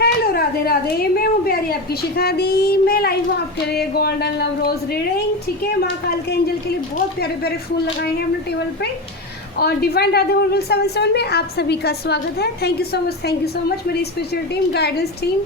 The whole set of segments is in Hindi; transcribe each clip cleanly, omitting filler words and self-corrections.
हेलो राधे राधे, मैं हूँ प्यारी आपकी शिखा दी। मैं लाइव हूँ आपके लिए गोल्डन लव रोज रीडिंग। ठीक है, माँ काल के एंजल के लिए बहुत प्यारे प्यारे फूल लगाए हैं हमने टेबल पे। और डिवाइन राधे होलबुल 77 में आप सभी का स्वागत है। Thank you so much, thank you so much मेरी special team, guidance team,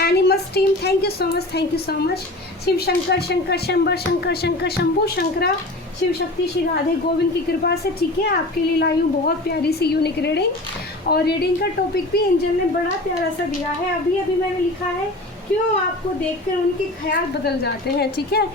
animals team. Thank you so much, thank you so much. Shiv Shankar Shankar शंबर शंकर शंकर शंभू शंकरा शिव शक्ति श्री राधे गोविंद की कृपा से। ठीक है, आपके लिए लाई हूँ बहुत प्यारी सी यूनिक रीडिंग। और रीडिंग का टॉपिक भी एंजल ने बड़ा प्यारा सा दिया है। अभी अभी मैंने लिखा है, क्यों आपको देखकर उनके ख्याल बदल जाते हैं। ठीक है,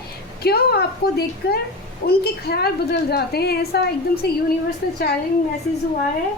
क्यों आपको देखकर उनके ख्याल बदल जाते हैं, ऐसा एकदम से यूनिवर्सल चैलेंज मैसेज हुआ है।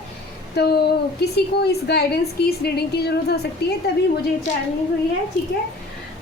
तो किसी को इस गाइडेंस की, इस रीडिंग की ज़रूरत हो सकती है, तभी मुझे चैलेंज हुई है। ठीक है,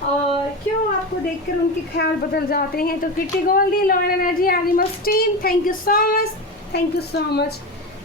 और क्यों आपको देखकर उनके ख्याल बदल जाते हैं। तो Kitty Goldie, lord energy, animals team, thank you so much, thank you so much.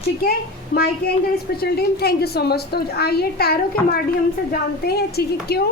ठीक है, Mike angel special team, thank you so much. तो आइए टैरो के माध्यम से जानते हैं, ठीक है, क्यों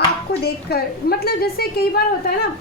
आपको देखकर, मतलब जैसे कई बार होता है ना,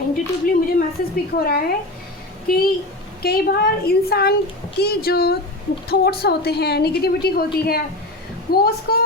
इंट्यूटिवली मुझे मैसेज पिक हो रहा है कि कई बार इंसान की जो थॉट्स होते हैं, नेगेटिविटी होती है, वो उसको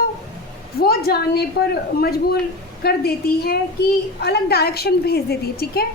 वो जानने पर मजबूर कर देती है कि अलग डायरेक्शन भेज देती है। ठीक है,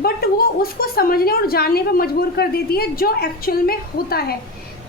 बट वो उसको समझने और जानने पर मजबूर कर देती है जो एक्चुअल में होता है।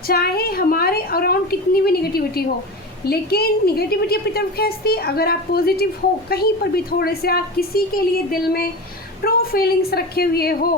चाहे हमारे अराउंड कितनी भी नेगेटिविटी हो, लेकिन नेगेटिविटी अपनी तरफ खींचती। अगर आप पॉजिटिव हो, कहीं पर भी थोड़े से आप किसी के लिए दिल में ट्रू फीलिंग्स रखे हुए हो,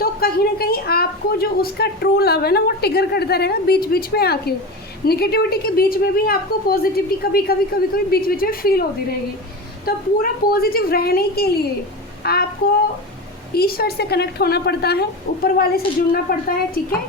तो कहीं ना कहीं आपको जो उसका ट्रू लव है ना, वो ट्रिगर करता रहेगा बीच बीच में आके। निगेटिविटी के बीच में भी आपको पॉजिटिविटी कभी कभी बीच बीच में फील होती रहेगी। तो पूरा पॉजिटिव रहने के लिए आपको ईश्वर से कनेक्ट होना पड़ता है, ऊपर वाले से जुड़ना पड़ता है। ठीक है,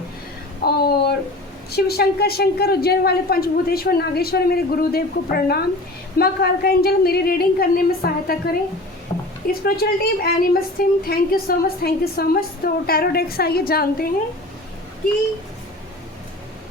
और शिव शंकर शंकर उज्जैन वाले पंचभूतेश्वर नागेश्वर मेरे गुरुदेव को प्रणाम। माँ काल का एंजल मेरी रीडिंग करने में सहायता करें। Spiritual team, animals team, thank you so much, thank you so much. तो टैरो डेक्स आइए जानते हैं कि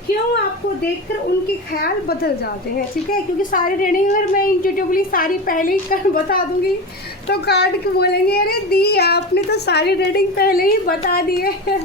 क्यों आपको देखकर उनके ख्याल बदल जाते हैं। ठीक है, क्योंकि सारी रीडिंग अगर मैं इंट्यूटिवली सारी पहले ही कर बता दूंगी तो कार्ड के बोलेंगे, अरे दी आपने तो सारी रीडिंग पहले ही बता दी है,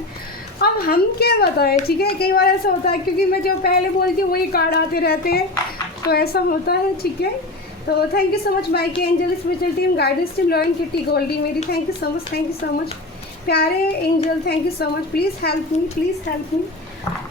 अब हम क्या बताएं। ठीक है, कई बार ऐसा होता है, क्योंकि मैं जो पहले बोलती हूँ वही कार्ड आते रहते हैं, तो ऐसा होता है। ठीक है, तो thank you so much Mike angel spiritual team, guidance team, lion Kitty Goldie मेरी, thank you so much, thank you so much प्यारे angel, thank you so much. Please help me, please help me,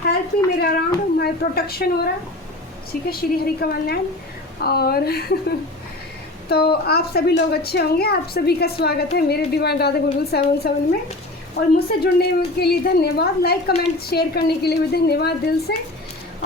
help me, मेरे अराउंड माई प्रोटेक्शन हो रहा। ठीक है, श्री हरि कमल। और तो आप सभी लोग अच्छे होंगे। आप सभी का स्वागत है मेरे डिवाइन राधे होलबुल 77 में। और मुझसे जुड़ने के लिए धन्यवाद, लाइक कमेंट शेयर करने के लिए भी धन्यवाद दिल से।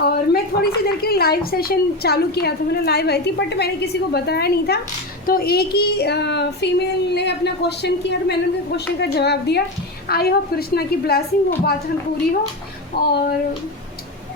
और मैं थोड़ी सी देर के लिए लाइव सेशन चालू किया था, मैंने लाइव आई थी, बट मैंने किसी को बताया नहीं था। तो एक ही फीमेल ने अपना क्वेश्चन किया और मैंने उनके क्वेश्चन का जवाब दिया। आई होप कृष्णा की ब्लेसिंग वो बात हम पूरी हो। और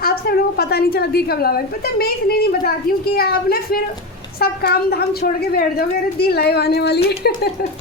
आप सब लोगों को पता नहीं चला दी कब लावा, पता मैं इसलिए नहीं बताती हूँ कि आप ना फिर सब काम धाम छोड़ के बैठ जाओगे, अरे दी लाइव आने वाली है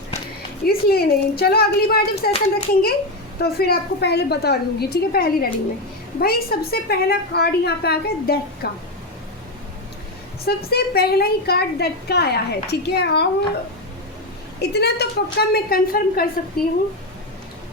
इसलिए नहीं। चलो अगली बार जब सेशन रखेंगे तो फिर आपको पहले बता दूंगी। ठीक है, पहली रीडिंग में भाई सबसे पहला कार्ड यहाँ पे आ गया डेथ का। सबसे पहला ही कार्ड डेथ का आया है। ठीक है, और इतना तो पक्का मैं कंफर्म कर सकती हूँ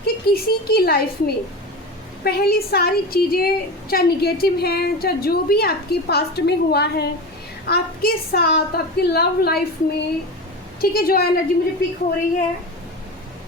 कि किसी की लाइफ में पहली सारी चीज़ें, चाहे निगेटिव हैं, चाहे जो भी आपके पास्ट में हुआ है आपके साथ, आपकी लव लाइफ में, ठीक है, जो एनर्जी मुझे पिक हो रही है,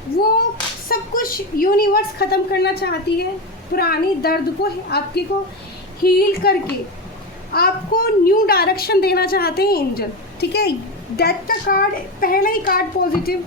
वो सब कुछ यूनिवर्स ख़त्म करना चाहती है। पुरानी दर्द को आपके को हील करके आपको न्यू डायरेक्शन देना चाहते हैं एंजल। ठीक है, डेथ का कार्ड, पहला ही कार्ड पॉजिटिव,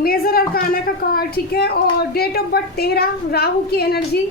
मेजर अरकाना का कार्ड। ठीक है, और डेट ऑफ बर्थ 13, राहु की एनर्जी।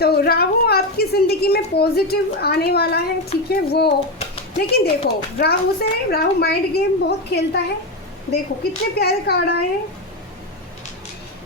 तो राहु आपकी ज़िंदगी में पॉजिटिव आने वाला है। ठीक है, वो लेकिन देखो राहु से, राहु माइंड गेम बहुत खेलता है। देखो कितने प्यारे कार्ड आए हैं।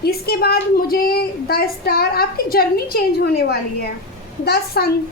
इसके बाद मुझे द स्टार, आपकी जर्नी चेंज होने वाली है। द सन।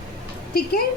ठीक है,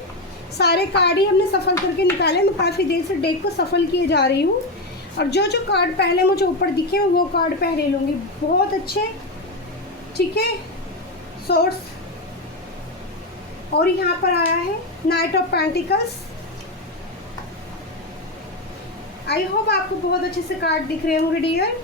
सारे कार्ड ही हमने सफल करके निकाले। मैं काफ़ी देर से डेक को सफल किए जा रही हूँ, और जो जो कार्ड पहले मुझे ऊपर दिखे वो कार्ड पहले लूँगी। बहुत अच्छे। ठीक है, सोर्स। और यहाँ पर आया है night of pentacles. I hope आपको बहुत अच्छे से कार्ड दिख रहे होंगे डियर।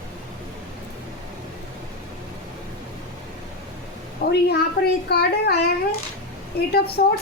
और यहाँ पर एक कार्ड आया है 8 of source.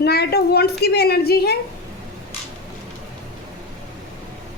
Night of wands की भी एनर्जी है,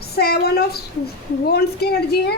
7 ऑफ वॉन्ड्स की एनर्जी है,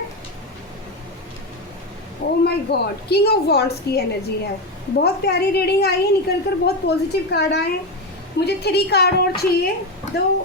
oh my God king of wands की एनर्जी है। बहुत प्यारी रीडिंग आई है, निकल कर बहुत पॉजिटिव कार्ड आए हैं। मुझे 3 कार्ड और चाहिए। तो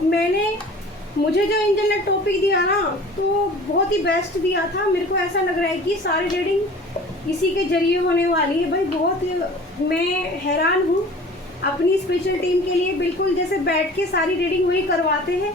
मुझे जो एंजल ने टॉपिक दिया ना, तो बहुत ही बेस्ट दिया था। मेरे को ऐसा लग रहा है कि सारी रीडिंग इसी के जरिए होने वाली है। भाई बहुत मैं हैरान हूँ अपनी स्पेशल टीम के लिए। बिल्कुल जैसे बैठ के सारी रीडिंग वही करवाते हैं।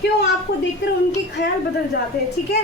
क्यों आपको देखकर उनके ख्याल बदल जाते हैं। ठीक है,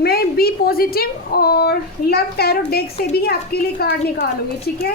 मैं बी पॉजिटिव और लव टैरो डेक से भी आपके लिए कार्ड निकालूंगी। ठीक है,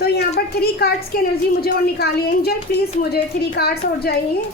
तो यहाँ पर 3 कार्ड्स की एनर्जी मुझे और निकाली। एंजल प्लीज़ मुझे 3 कार्ड्स और चाहिए,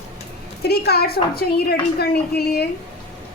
3 कार्ड्स और चाहिए रीडिंग करने के लिए।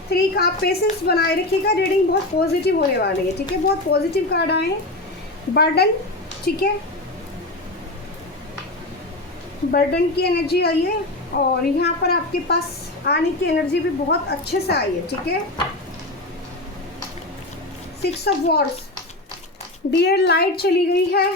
3 आप पेशेंस बनाए रखिएगा, रीडिंग बहुत पॉजिटिव होने वाली है। ठीक है, बहुत पॉजिटिव कार्ड आए हैं। बर्डन, ठीक है, बर्डन की एनर्जी आई है और यहाँ पर आपके पास आने की एनर्जी भी बहुत अच्छे से आई है। ठीक है, 6 ऑफ वॉर्ड्स, डियर लाइट चली गई है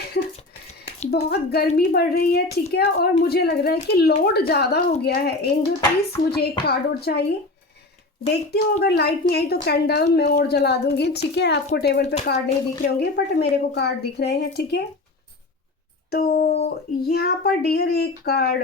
बहुत गर्मी बढ़ रही है। ठीक है, और मुझे लग रहा है कि लोड ज़्यादा हो गया है। एंजल प्लीज़ मुझे 1 कार्ड और चाहिए। देखती हूँ अगर लाइट नहीं आई तो कैंडल मैं और जला दूंगी। ठीक है, आपको टेबल पे कार्ड नहीं दिख रहे होंगे बट मेरे को कार्ड दिख रहे हैं। ठीक है, तो यहाँ पर डियर 1 कार्ड,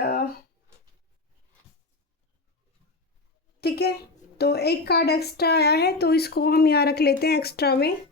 ठीक है, तो 1 कार्ड एक्स्ट्रा आया है तो इसको हम यहाँ रख लेते हैं एक्स्ट्रा में।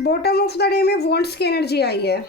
बॉटम ऑफ द डे में वॉन्ड्स की एनर्जी आई है।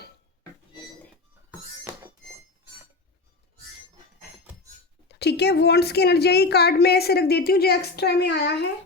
ठीक है, वॉन्ड्स की एनर्जी आई। कार्ड में ऐसे रख देती हूँ जो एक्स्ट्रा में आया है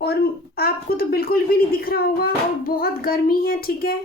और आपको तो बिल्कुल भी नहीं दिख रहा होगा और बहुत गर्मी है। ठीक है,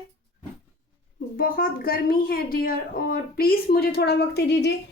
बहुत गर्मी है डियर, और प्लीज़ मुझे थोड़ा वक्त दीजिए,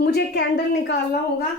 मुझे कैंडल निकालना होगा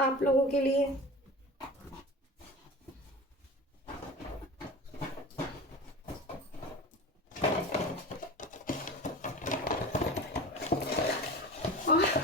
आप लोगों के लिए।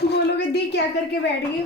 बोलोगे दी क्या करके बैठ गई।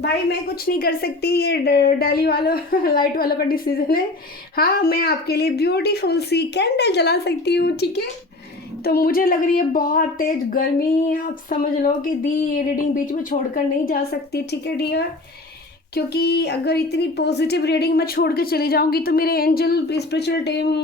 भाई मैं कुछ नहीं कर सकती, ये डेली वालों लाइट वालों का डिसीजन है। हाँ, मैं आपके लिए ब्यूटीफुल सी कैंडल जला सकती हूँ। ठीक है, तो मुझे लग रही है बहुत तेज गर्मी। आप समझ लो कि दी ये रीडिंग बीच में छोड़कर नहीं जा सकती। ठीक है डियर, क्योंकि अगर इतनी पॉजिटिव रीडिंग मैं छोड़ के चली जाऊंगी तो मेरे एंजल स्पिरिचुअल टीम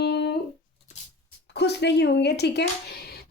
खुश नहीं होंगे। ठीक है,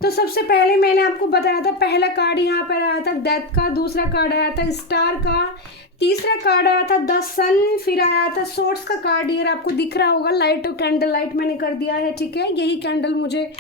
तो सबसे पहले मैंने आपको बताया था, पहला कार्ड यहाँ पर आया था डेथ का, दूसरा कार्ड आया था स्टार का, तीसरा कार्ड आया था द सन, फिर आया था सोर्स का कार्ड। ये आपको दिख रहा होगा, लाइट और कैंडल लाइट मैंने कर दिया है। ठीक है, यही कैंडल मुझे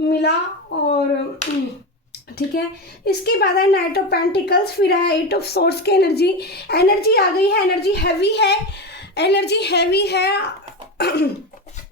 मिला। और ठीक है, इसके बाद है नाइट ऑफ पेंटिकल्स, फिर है 8 ऑफ सोर्स की एनर्जी। एनर्जी आ गई है, एनर्जी हैवी है, एनर्जी हैवी है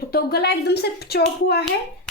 तो गला एकदम से चौक हुआ है।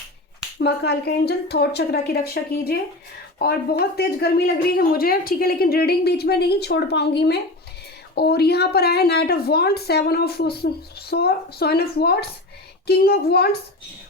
माँ काल का एंजल थॉट चक्रा की रक्षा कीजिए। और बहुत तेज गर्मी लग रही है मुझे। ठीक है, लेकिन रीडिंग बीच में नहीं छोड़ पाऊंगी मैं। और यहाँ पर आया night of wands, 7 of wands, king of wands,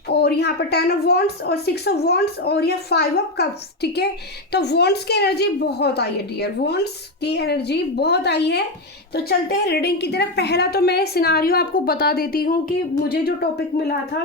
और यहाँ पर 10 ऑफ वॉन्ड्स और 6 ऑफ वॉन्ड्स और यह 5 ऑफ कप्स। ठीक है, तो वॉन्ड्स की एनर्जी बहुत आई है डियर, वॉन्ड्स की एनर्जी बहुत आई है। तो चलते हैं रीडिंग की तरफ। पहला तो मैं सिनारियो आपको बता देती हूँ कि मुझे जो टॉपिक मिला था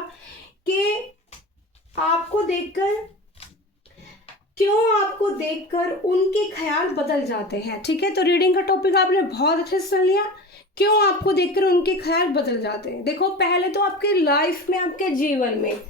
कि आपको देखकर उनके ख्याल बदल जाते हैं। ठीक है, तो रीडिंग का टॉपिक आपने बहुत अच्छे से सुन लिया। क्यों आपको देखकर उनके ख्याल बदल जाते हैं। देखो, पहले तो आपके लाइफ में, आपके जीवन में,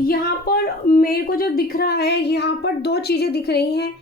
यहाँ पर मेरे को जो दिख रहा है, यहाँ पर 2 चीज़ें दिख रही हैं।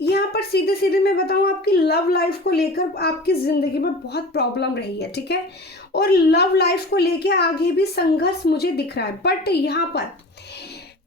यहाँ पर सीधे सीधे मैं बताऊँ, आपकी लव लाइफ को लेकर आपकी ज़िंदगी में बहुत प्रॉब्लम रही है। ठीक है, और लव लाइफ को लेकर आगे भी संघर्ष मुझे दिख रहा है। बट यहाँ पर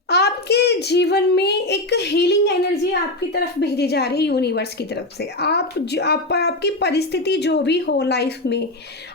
आपके जीवन में एक हीलिंग एनर्जी आपकी तरफ भेजी जा रही है यूनिवर्स की तरफ से। आपकी परिस्थिति जो भी हो लाइफ में,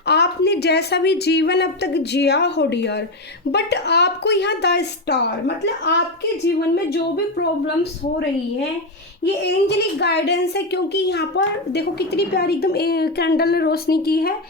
आपने जैसा भी जीवन अब तक जिया हो डियर, बट आपको यहाँ द स्टार, मतलब आपके जीवन में जो भी प्रॉब्लम्स हो रही हैं, ये एंजेलिक गाइडेंस है। क्योंकि यहाँ पर देखो कितनी प्यारी एकदम कैंडल ने रोशनी की है।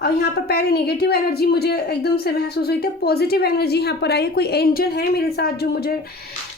और यहाँ पर पहले नेगेटिव एनर्जी मुझे एकदम से महसूस हुई थी, पॉजिटिव एनर्जी यहाँ पर आई है। कोई एंजल है मेरे साथ जो मुझे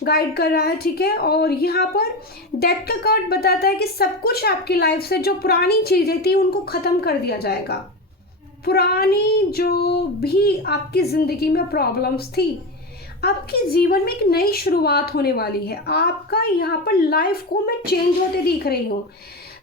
गाइड कर रहा है। ठीक है, और यहाँ पर डेथ का कार्ड बताता है कि सब कुछ आपकी लाइफ से जो पुरानी चीज़ें थी उनको ख़त्म कर दिया जाएगा। पुरानी जो भी आपकी ज़िंदगी में प्रॉब्लम्स थी, आपके जीवन में एक नई शुरुआत होने वाली है। आपका यहाँ पर लाइफ को मैं चेंज होते दिख रही हूँ।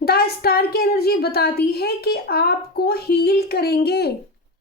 द स्टार की एनर्जी बताती है कि आपको हील करेंगे,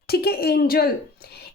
ठीक है।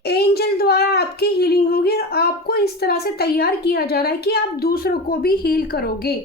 एंजल द्वारा आपकी हीलिंग होगी और आपको इस तरह से तैयार किया जा रहा है कि आप दूसरों को भी हील करोगे।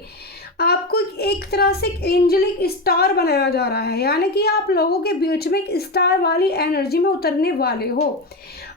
आपको एक तरह से एक एंजलिक स्टार बनाया जा रहा है, यानी कि आप लोगों के बीच में एक स्टार वाली एनर्जी में उतरने वाले हो।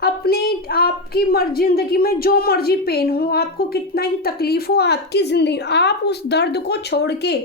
आपकी ज़िंदगी में जो मर्जी पेन हो, आपको कितना ही तकलीफ हो आपकी ज़िंदगी, आप उस दर्द को छोड़ के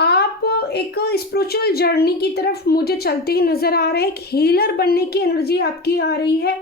आप एक स्पिरिचुअल जर्नी की तरफ मुझे चलते ही नज़र आ रहे हैं। एक हीलर बनने की एनर्जी आपकी आ रही है।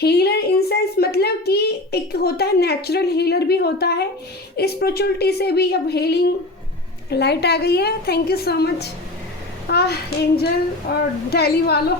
हीलर इन सेंस मतलब कि एक होता है नेचुरल हीलर भी होता है, स्पिरिचुअलिटी से भी अब हीलिंग लाइट आ गई है। Thank you so much angel और डेली वालों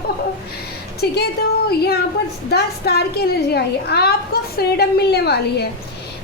ठीक है। तो यहाँ पर द स्टार की एनर्जी आई है, आपको फ्रीडम मिलने वाली है।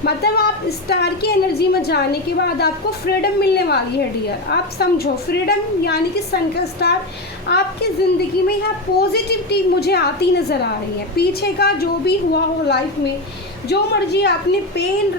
मतलब आप स्टार की एनर्जी में जाने के बाद आपको फ्रीडम मिलने वाली है डियर। आप समझो फ्रीडम यानी कि सन का स्टार आपकी ज़िंदगी में यहाँ पॉजिटिविटी मुझे आती नज़र आ रही है। पीछे का जो भी हुआ हो लाइफ में, जो मर्जी आपने पेन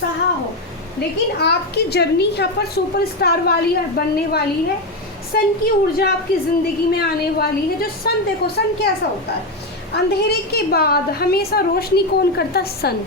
सहा हो, लेकिन आपकी जर्नी यहाँ पर सुपर स्टार वाली बनने वाली है। सन की ऊर्जा आपकी ज़िंदगी में आने वाली है। जो सन, देखो सन कैसा होता है, अंधेरे के बाद हमेशा रोशनी कौन करता? सन।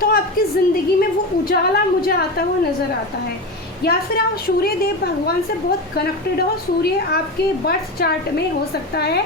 तो आपकी ज़िंदगी में वो उजाला मुझे आता हुआ नज़र आता है। या फिर आप सूर्य देव भगवान से बहुत कनेक्टेड हो। सूर्य आपके बर्थ चार्ट में हो सकता है,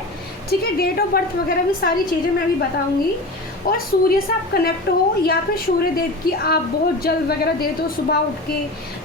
ठीक है। डेट ऑफ बर्थ वगैरह भी सारी चीज़ें मैं अभी बताऊंगी। और सूर्य से आप कनेक्ट हो, या फिर सूर्य देव की आप बहुत जल वगैरह देते हो। सुबह उठ के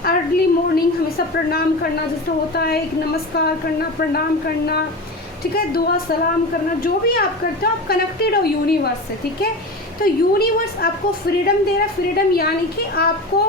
अर्ली मॉर्निंग हमेशा प्रणाम करना, जैसे होता है एक नमस्कार करना, प्रणाम करना, ठीक है, दुआ सलाम करना, जो भी आप करते हो आप कनेक्टेड हो यूनिवर्स से, ठीक है। तो यूनिवर्स आपको फ्रीडम दे रहा है। फ्रीडम यानी कि आपको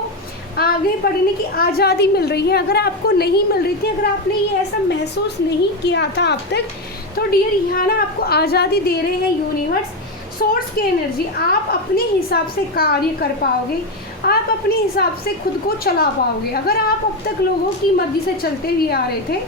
आगे बढ़ने की आज़ादी मिल रही है। अगर आपको नहीं मिल रही थी, अगर आपने ये ऐसा महसूस नहीं किया था अब तक, तो डियर यहाँ ना आपको आज़ादी दे रहे हैं यूनिवर्स। सोर्स की एनर्जी, आप अपने हिसाब से कार्य कर पाओगे, आप अपने हिसाब से खुद को चला पाओगे। अगर आप अब तक लोगों की मर्जी से चलते हुए आ रहे थे,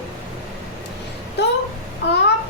तो आप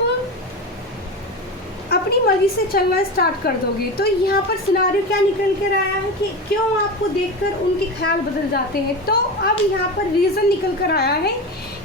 अपनी मर्जी से चलना स्टार्ट कर दोगे। तो यहाँ पर सिनारियो क्या निकल कर आया है कि क्यों आपको देखकर उनके ख्याल बदल जाते हैं। तो अब यहाँ पर रीज़न निकल कर आया है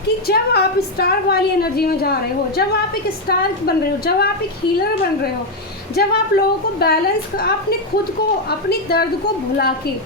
कि जब आप स्टार वाली एनर्जी में जा रहे हो, जब आप एक स्टार बन रहे हो, जब आप एक हीलर बन रहे हो, जब आप लोगों को बैलेंस, आपने खुद को अपनी दर्द को भुला के,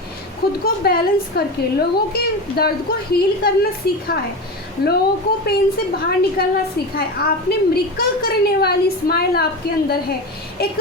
खुद को बैलेंस करके लोगों के दर्द को हील करना सीखा है, लोगों को पेन से बाहर निकलना सीखा है। आपने मिरेकल करने वाली स्माइल आपके अंदर है, एक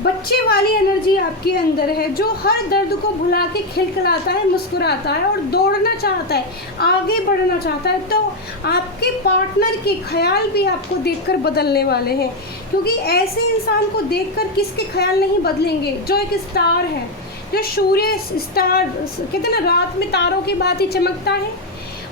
बच्चे वाली एनर्जी आपके अंदर है, जो हर दर्द को भुला के खिलखिलाता है, मुस्कुराता है और दौड़ना चाहता है, आगे बढ़ना चाहता है। तो आपके पार्टनर के ख्याल भी आपको देखकर बदलने वाले हैं, क्योंकि ऐसे इंसान को देखकर किसके ख्याल नहीं बदलेंगे? जो एक स्टार है, जो सूर्य स्टार कहते हैं ना, रात में तारों की भांति चमकता है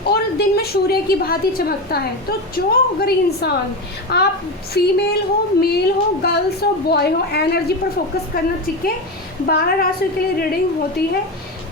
और दिन में सूर्य की भांति चमकता है। तो जो अगर इंसान, आप फीमेल हो, मेल हो, गर्ल्स हो, बॉय हो, एनर्जी पर फोकस करना, ठीक है। 12 राशियों के लिए रीडिंग होती है।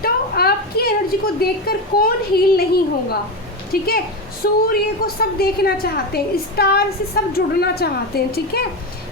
तो आपकी एनर्जी को देखकर कौन हील नहीं होगा, ठीक है। सूर्य को सब देखना चाहते हैं, स्टार से सब जुड़ना चाहते हैं, ठीक है।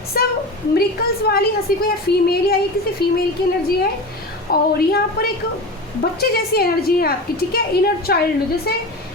सब मिरेकल्स वाली हंसी को, या फीमेल, या ये किसी फीमेल की एनर्जी है। और यहाँ पर एक बच्चे जैसी एनर्जी है आपकी, ठीक है। इनर चाइल्ड, जैसे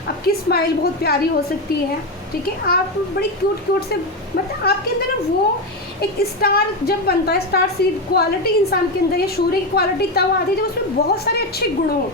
आपकी स्माइल बहुत प्यारी हो सकती है, ठीक है। आप बड़ी क्यूट से, मतलब आपके अंदर ना वो एक स्टार जब बनता है, स्टार सीड क्वालिटी इंसान के अंदर, या सूर्य की क्वालिटी तब आती है जब उसमें बहुत सारे अच्छे गुण हों।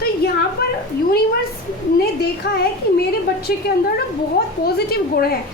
तो यहाँ पर यूनिवर्स ने देखा है कि मेरे बच्चे के अंदर ना बहुत पॉजिटिव गुण हैं,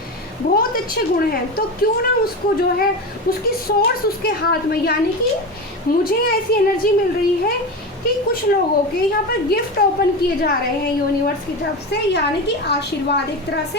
बहुत अच्छे गुण हैं, तो क्यों ना उसको जो है उसकी सोर्स उसके हाथ में, यानी कि मुझे ऐसी एनर्जी मिल रही है कि कुछ लोगों के यहाँ पर गिफ्ट ओपन किए जा रहे हैं यूनिवर्स की तरफ से, यानी कि आशीर्वाद, एक तरह से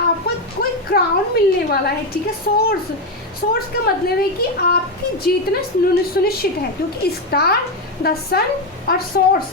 आपको कोई क्राउन मिलने वाला है, ठीक है। सोर्स का मतलब है कि आपकी जीतना सुनिश्चित है, क्योंकि स्टार, द सन और सोर्स।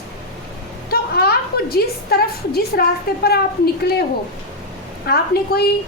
तो आप जिस रास्ते पर आप निकले हो, आपने कोई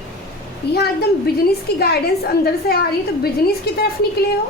यहाँ एकदम बिजनेस की गाइडेंस अंदर से आ रही है तो बिजनेस की तरफ निकले हो,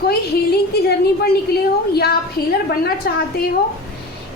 कोई हीलिंग की जर्नी पर निकले हो, या आप हीलर बनना चाहते हो,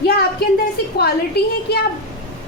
या आपके अंदर ऐसी क्वालिटी है कि आप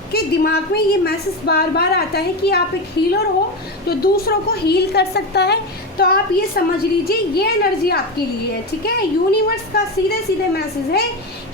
आपके दिमाग में ये मैसेज बार बार आता है कि आप एक हीलर हो जो दूसरों को हील कर सकता है, तो आप ये समझ लीजिए ये एनर्जी आपके लिए है, ठीक है। यूनिवर्स का सीधे सीधे मैसेज है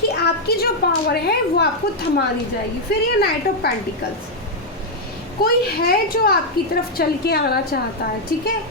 कि आपकी जो पावर है वो आपको थमा दी जाएगी। फिर ये नाइट ऑफ पेंटिकल्स, कोई है जो आपकी तरफ चल के आना चाहता है, ठीक है,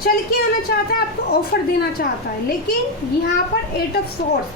चल के आना चाहता है, आपको ऑफर देना चाहता है, लेकिन यहाँ पर एट ऑफ सोर्स,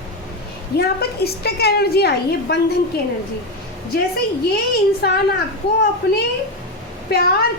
यहाँ पर स्टक एनर्जी आई है, बंधन की एनर्जी। जैसे ये इंसान आपको अपने प्यार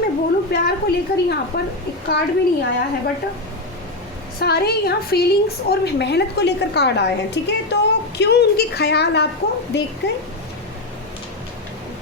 में बोलूं, प्यार को लेकर यहाँ पर एक कार्ड भी नहीं आया है, बट सारे यहाँ फीलिंग्स और मेहनत को लेकर कार्ड आए हैं, ठीक है। तो क्यों उनके ख्याल आपको देखकर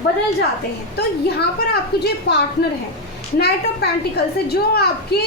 बदल जाते हैं। तो यहाँ पर आपके जो पार्टनर है नाइट ऑफ पेंटिकल्स से, जो आपके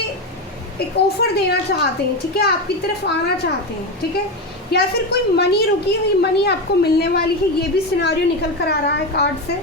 एक ऑफर देना चाहते हैं, ठीक है, आपकी तरफ आना चाहते हैं, ठीक है, या फिर कोई मनी, रुकी हुई मनी आपको मिलने वाली है, ये भी सिनारियो निकल कर आ रहा है कार्ड से।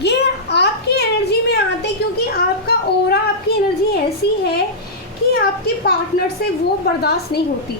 ये आपकी एनर्जी में आते क्योंकि आपका ऑरा, आपकी एनर्जी ऐसी है कि आपके पार्टनर से वो बर्दाश्त नहीं होती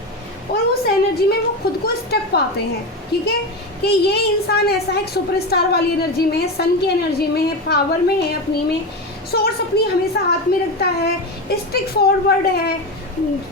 और उस एनर्जी में वो खुद को स्टक पाते हैं, ठीक है, कि ये इंसान ऐसा है, सुपरस्टार वाली एनर्जी में है, सन की एनर्जी में है, पावर में है, अपनी में सोर्स अपनी हमेशा हाथ में रखता है, स्ट्रिक फॉरवर्ड है,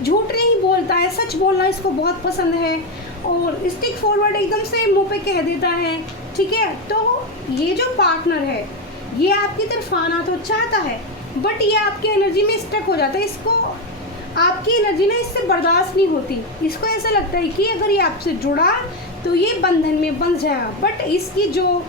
झूठ नहीं बोलता है, सच बोलना इसको बहुत पसंद है और स्टिक फॉरवर्ड एकदम से मुंह पे कह देता है, ठीक है। तो ये जो पार्टनर है ये आपकी तरफ आना तो चाहता है, बट ये आपकी एनर्जी में स्टक हो जाता है, इसको आपकी एनर्जी ना इससे बर्दाश्त नहीं होती, इसको ऐसा लगता है कि अगर ये आपसे जुड़ा तो ये बंधन में बंध जाएगा, बट इसकी जो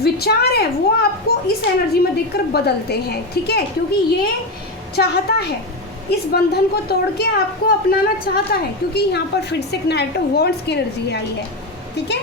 विचार है वो आपको इस एनर्जी में देखकर बदलते हैं, ठीक है, क्योंकि ये चाहता है इस बंधन को तोड़ के आपको अपनाना चाहता है, क्योंकि यहाँ पर फिर से एक नाइट ऑफ वॉन्ड्स की एनर्जी आई है, ठीक है।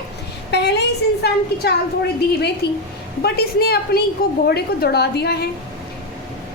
पहले इस इंसान की चाल थोड़ी धीमे थी, बट इसने अपनी को घोड़े को दौड़ा दिया है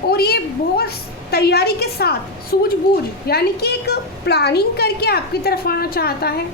और ये बहुत तैयारी के साथ सूझबूझ यानी कि एक प्लानिंग करके आपकी तरफ आना चाहता है,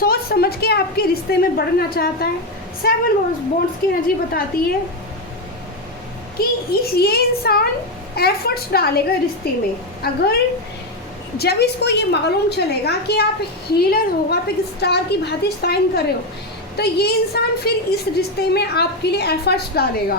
सोच समझ के आपके रिश्ते में बढ़ना चाहता है। 7 बॉन्ड्स की एनर्जी बताती है कि ये इंसान एफर्ट्स डालेगा रिश्ते में। अगर जब इसको ये मालूम चलेगा कि आप हीलर हो, आप एक स्टार की भांति साइन कर रहे हो, तो ये इंसान फिर इस रिश्ते में आपके लिए एफर्ट्स डालेगा।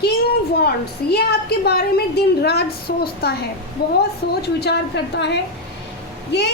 किंग ऑफ वॉन्ड्स, ये आपके बारे में दिन रात सोचता है, बहुत सोच विचार करता है, ये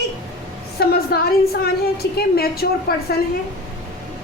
समझदार इंसान है, ठीक है, मैच्योर पर्सन है,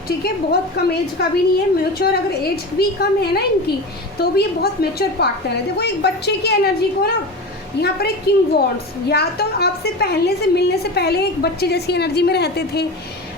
ठीक है, बहुत कम एज का भी नहीं है, मैच्योर अगर एज भी कम है ना इनकी तो भी ये बहुत मैच्योर पार्टनर है। देखो एक बच्चे की एनर्जी को ना यहाँ पर एक किंग वॉन्ड्स, या तो आपसे पहले से मिलने से पहले एक बच्चे जैसी एनर्जी में रहते थे,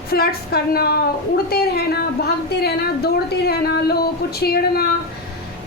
फ्लर्ट्स करना, उड़ते रहना, भागते रहना, दौड़ते रहना, लोगों को छेड़ना,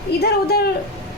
इधर उधर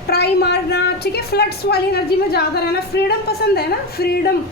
ट्राई मारना, ठीक है, फ्लर्ट्स वाली एनर्जी में ज़्यादा रहना, फ्रीडम पसंद है ना, फ्रीडम,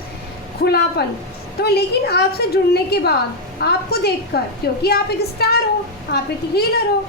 खुलापन। तो लेकिन आपसे जुड़ने के बाद आपको देखकर, क्योंकि आप एक स्टार हो, आप एक हीलर हो,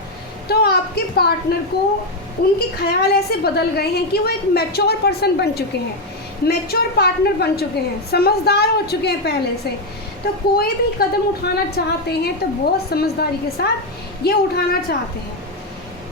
तो आपके पार्टनर को उनके ख्याल ऐसे बदल गए हैं कि वो एक मैच्योर पर्सन बन चुके हैं, मैच्योर पार्टनर बन चुके हैं, समझदार हो चुके हैं पहले से। तो कोई भी कदम उठाना चाहते हैं तो बहुत समझदारी के साथ ये उठाना चाहते हैं।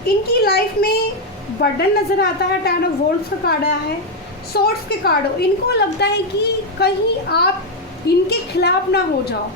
इनकी लाइफ में बर्डन नज़र आता है, 10 ऑफ वॉन्ड्स का कार्ड आया है, सोर्ड्स के कार्ड हो। इनको लगता है कि कहीं आप इनके खिलाफ ना हो जाओ,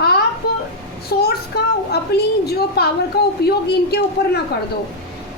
आप सोर्स का अपनी जो पावर का उपयोग इनके ऊपर ना कर दो,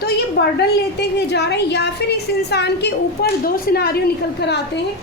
तो ये बर्डन लेते हुए जा रहे हैं। या फिर इस इंसान के ऊपर 2 सिनारियो निकल कर आते हैं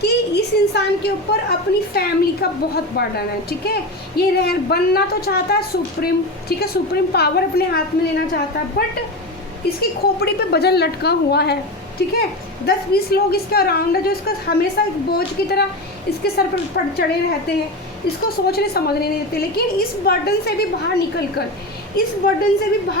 कि इस इंसान के ऊपर अपनी फैमिली का बहुत बर्डन है, ठीक है, ये बनना तो चाहता है सुप्रीम, ठीक है, सुप्रीम पावर अपने हाथ में लेना चाहता है, बट इसकी खोपड़ी पे वजन लटका हुआ है, ठीक है, 10-20 लोग इसके अराउंड है जो इसका हमेशा एक बोझ की तरह इसके सर पर चढ़े रहते हैं, इसको सोचने समझने नहीं देते। लेकिन इस बर्डन से भी बाहर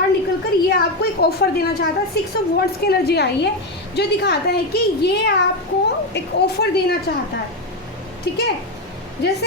निकलकर ये आपको एक ऑफ़र देना चाहता है। 6 ऑफ वॉन्ड्स की एनर्जी आई है जो दिखाता है कि ये आपको एक ऑफ़र देना चाहता है, ठीक है। जैसे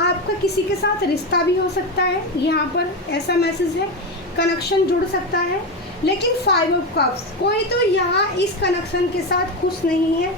आपका किसी के साथ रिश्ता भी हो सकता है, यहाँ पर ऐसा मैसेज है, कनेक्शन जुड़ सकता है, लेकिन 5 ऑफ कप्स, कोई तो यहाँ इस कनेक्शन के साथ खुश नहीं है।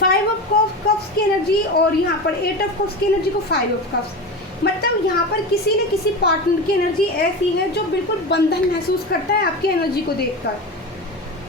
5 ऑफ कप्स की एनर्जी और यहाँ पर 8 ऑफ कप्स की एनर्जी को 5 ऑफ कप्स, मतलब यहाँ पर किसी न किसी पार्टनर की एनर्जी ऐसी है जो बिल्कुल बंधन महसूस करता है आपकी एनर्जी को देखकर।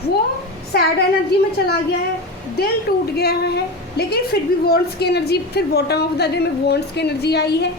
वो सैड एनर्जी में चला गया है, दिल टूट गया है, लेकिन फिर भी वॉन्ड्स की एनर्जी, फिर बॉटम ऑफ द डे में वॉन्ड्स की एनर्जी आई है,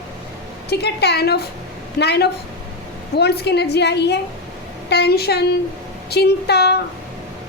ठीक है। 9 ऑफ वॉन्ड्स की एनर्जी आई है, टेंशन, चिंता,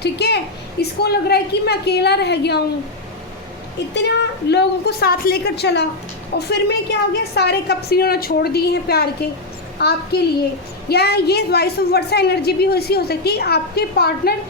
ठीक है। इसको लग रहा है कि मैं अकेला रह गया हूँ, इतना लोगों को साथ लेकर चला और फिर मैं क्या हो गया, सारे कप्स इन्होंने छोड़ दिए हैं प्यार के आपके लिए। या ये वाइस ऑफ वर्सा एनर्जी भी ऐसी हो सकती है, आपके पार्टनर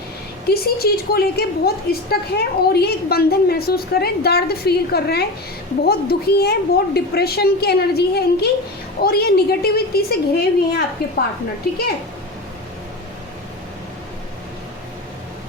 किसी चीज़ को लेके बहुत स्टक है और ये एक बंधन महसूस कर रहे हैं, दर्द फील कर रहे हैं, बहुत दुखी हैं, बहुत डिप्रेशन की एनर्जी है इनकी और ये निगेटिविटी से घिरे हुए हैं आपके पार्टनर, ठीक है।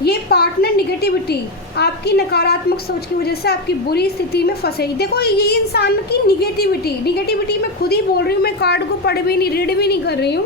ये पार्टनर निगेटिविटी, आपकी नकारात्मक सोच की वजह से आपकी बुरी स्थिति में फंसे। देखो ये इंसान की निगेटिविटी मैं खुद ही बोल रही हूँ, मैं कार्ड को पढ़ भी नहीं, रीड भी नहीं कर रही हूँ,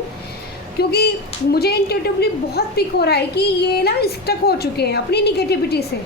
क्योंकि मुझे इंट्यूटिवली बहुत पिक हो रहा है कि ये ना स्टक हो चुके हैं अपनी निगेटिविटी से,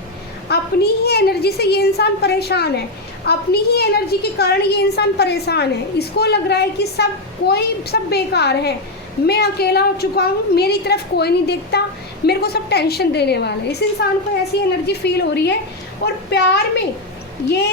अपनी ही एनर्जी से ये इंसान परेशान है, अपनी ही एनर्जी के कारण ये इंसान परेशान है। इसको लग रहा है कि सब बेकार है, मैं अकेला हो चुका हूँ, मेरी तरफ कोई नहीं देखता, मेरे को सब टेंशन देने वाले। इस इंसान को ऐसी एनर्जी फील हो रही है और प्यार में ये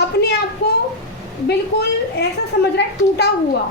अपने आप को बिल्कुल ऐसा समझ रहा है टूटा हुआ,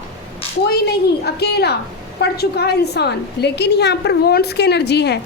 कोई नहीं, अकेला पड़ चुका है इंसान। लेकिन यहाँ पर वॉन्ड्स की एनर्जी है,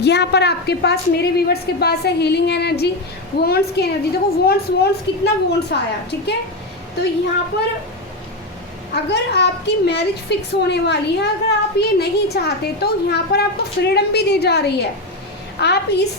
यहाँ पर आपके पास, मेरे व्यूवर्स के पास है हीलिंग एनर्जी, वॉन्ड्स की एनर्जी। देखो वॉन्ड्स कितना वॉन्ड्स आया, ठीक है। तो यहाँ पर अगर आपकी मैरिज फिक्स होने वाली है, अगर आप ये नहीं चाहते तो यहाँ पर आपको फ्रीडम भी दी जा रही है, आप इस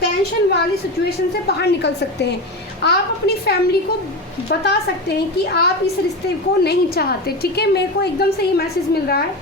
टेंशन वाली सिचुएशन से बाहर निकल सकते हैं। आप अपनी फैमिली को बता सकते हैं कि आप इस रिश्ते को नहीं चाहते, ठीक है। मेरे को एकदम से ये मैसेज मिल रहा है,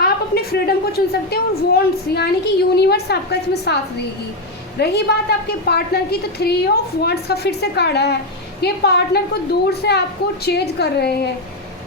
आप अपने फ्रीडम को चुन सकते हैं और वॉन्ड्स यानी कि यूनिवर्स आपका इसमें साथ देगी। रही बात आपके पार्टनर की, तो 3 ऑफ वॉन्ड्स का फिर से कार्ड है, ये पार्टनर को दूर से आपको चेंज कर रहे हैं,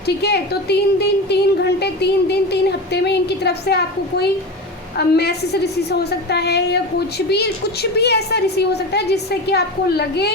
ठीक है। तो 3 दिन 3 घंटे 3 दिन 3 हफ्ते में इनकी तरफ से आपको कोई मैसेज रिसीव हो सकता है या कुछ भी ऐसा रिसीव हो सकता है जिससे कि आपको लगे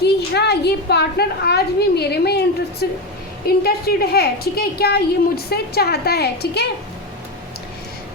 कि हाँ ये पार्टनर आज भी मेरे में इंटरेस्टेड है, ठीक है, क्या ये मुझसे चाहता है, ठीक है।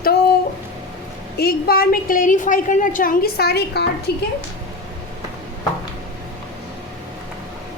तो एक बार मैं क्लेरिफाई करना चाहूँगी सारे कार्ड, ठीक है।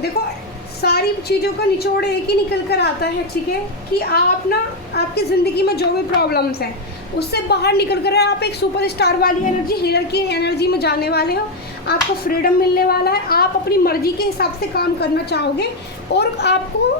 देखो सारी चीज़ों का निचोड़ एक ही निकल कर आता है, ठीक है, कि आप ना आपकी ज़िंदगी में जो भी प्रॉब्लम्स हैं उससे बाहर निकल कर आप एक सुपरस्टार वाली एनर्जी, हीलर की एनर्जी में जाने वाले हो। आपको फ्रीडम मिलने वाला है, आप अपनी मर्जी के हिसाब से काम करना चाहोगे और आपको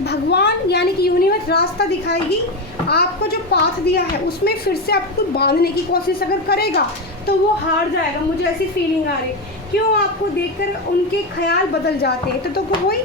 भगवान यानी कि यूनिवर्स रास्ता दिखाएगी। आपको जो पाथ दिया है उसमें फिर से आपको बांधने की कोशिश अगर करेगा तो वो हार जाएगा, मुझे ऐसी फीलिंग आ रही। क्यों? आपको देखकर उनके ख्याल बदल जाते हैं, तो कोई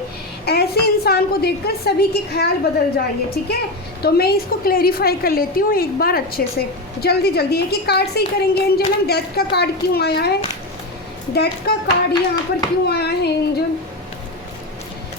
ऐसे इंसान को देखकर सभी के ख्याल बदल जाएंगे, ठीक है। तो मैं इसको क्लेरिफाई कर लेती हूँ एक बार अच्छे से, जल्दी एक ही कार्ड से ही करेंगे। एंजल, हम डेथ का कार्ड क्यों आया है, डेथ का कार्ड यहाँ पर क्यों आया है एंजल,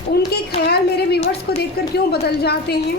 उनके ख्याल मेरे व्यूवर्स को देखकर क्यों बदल जाते हैं,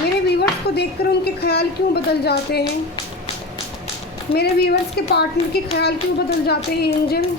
मेरे व्यूवर्स को देखकर उनके ख्याल क्यों बदल जाते हैं, मेरे व्यूवर्स के पार्टनर के ख्याल क्यों बदल जाते हैं एंजल।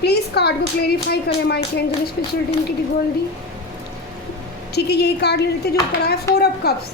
प्लीज़ कार्ड को क्लेरिफाई करें माइक एंजल, स्पेशल टीम की गोल्डी, ठीक है। यही कार्ड ले लेते जो ऊपर आया, 4 ऑफ कप्स,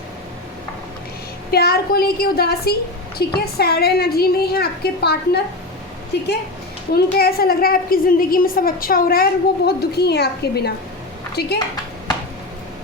प्यार को लेके उदासी, ठीक है, सैड एनर्जी में है आपके पार्टनर, ठीक है। उनको ऐसा लग रहा है आपकी ज़िंदगी में सब अच्छा हो रहा है और वो बहुत दुखी हैं आपके बिना, ठीक है।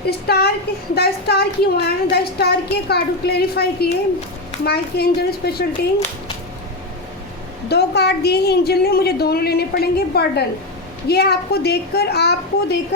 द स्टार क्यों आया है, द स्टार के कार्ड को क्लेरिफाई किए Mike angel special team. 2 card दिए हैं एंजल ने, मुझे दोनों लेने पड़ेंगे। बर्डन, ये आपको देखकर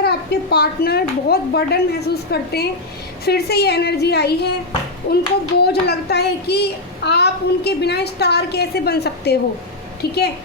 आपके पार्टनर बहुत बर्डन महसूस करते हैं, फिर से ये एनर्जी आई है, उनको बोझ लगता है कि आप उनके बिना स्टार कैसे बन सकते हो, ठीक है।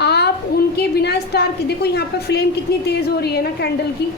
आप उनके बिना स्टार की, देखो यहाँ पर फ्लेम कितनी तेज़ हो रही है ना कैंडल की,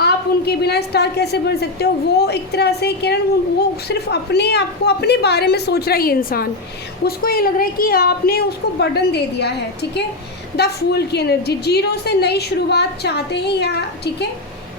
आप उनके बिना स्टार कैसे बन सकते हो। वो एक तरह से क्या, वो सिर्फ अपने आप को अपने बारे में सोच रहा है ये इंसान, उसको ये लग रहा है कि आपने उसको बर्डन दे दिया है, ठीक है। द फूल की एनर्जी, 0 से नई शुरुआत चाहते हैं या, ठीक है,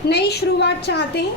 नई शुरुआत चाहते हैं,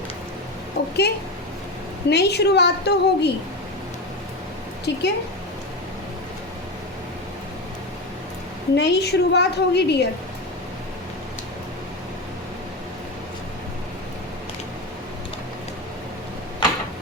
ओके, नई शुरुआत तो होगी, ठीक है, नई शुरुआत होगी डियर।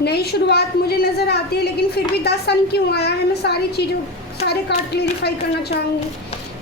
नई शुरुआत मुझे नज़र आती है, लेकिन फिर भी 10 सन क्यों आया है, मैं सारे कार्ड क्लेरिफाई करना चाहूँगी।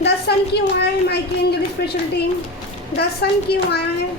10 सन क्यों आया है Mike angel special team. The sun क्यों आया है?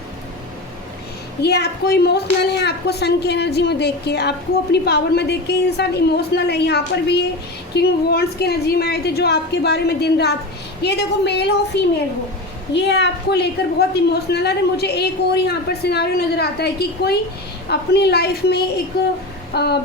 ये आपको इमोशनल है, आपको सन की एनर्जी में देख के, आपको अपनी पावर में देख के इंसान इमोशनल है। यहाँ पर भी ये किंग वॉन्ड्स की एनर्जी में आए थे जो आपके बारे में दिन रात, ये देखो मेल हो फीमेल हो, ये आपको लेकर बहुत इमोशनल है। मुझे एक और यहाँ पर सिनारियो नज़र आता है कि कोई अपनी लाइफ में एक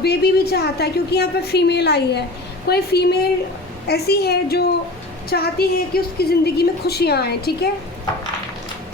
बेबी भी चाहता है, क्योंकि यहाँ पर फीमेल आई है। कोई फीमेल ऐसी है जो चाहती है कि उसकी ज़िंदगी में खुशियाँ आएँ, ठीक है,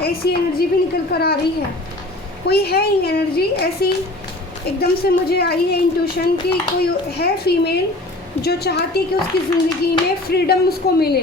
ऐसी एनर्जी भी निकल कर आ रही है। कोई है ही एनर्जी ऐसी, एकदम से मुझे आई है इंट्यूशन कि कोई है फीमेल जो चाहती है कि उसकी ज़िंदगी में फ्रीडम उसको मिले,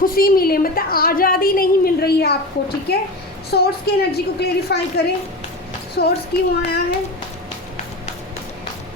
खुशी मिले, मतलब आज़ादी नहीं मिल रही है आपको, ठीक है। सोर्स की एनर्जी को क्लेरिफाई करें, सोर्स क्यों आया है?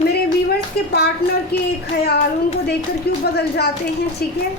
मेरे व्यूअर्स के पार्टनर के ख्याल उनको देखकर क्यों बदल जाते हैं, ठीक है,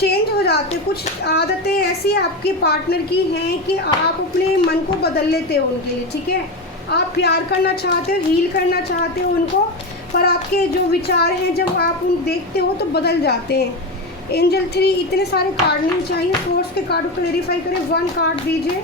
चेंज हो जाते। कुछ आदतें ऐसी आपके पार्टनर की हैं कि आप अपने मन को बदल लेते हो उनके लिए, ठीक है। आप प्यार करना चाहते हो, हील करना चाहते हो उनको, पर आपके जो विचार हैं जब आप उन देखते हो तो बदल जाते हैं। एंजल 3 इतने सारे कार्ड नहीं चाहिए, सोर्स के कार्ड को क्लेरिफाई करें। 1 कार्ड दीजिए।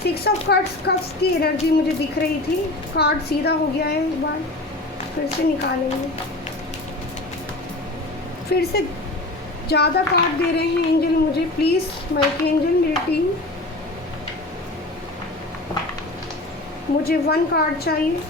6 ऑफ कार्ड्स कप्स की एनर्जी मुझे दिख रही थी, कार्ड सीधा हो गया है, एक बार फिर से निकालेंगे। फिर से ज़्यादा कार्ड दे रहे हैं एंजल मुझे, प्लीज़ माइक एंजल, मेरी टीम, मुझे 1 कार्ड चाहिए।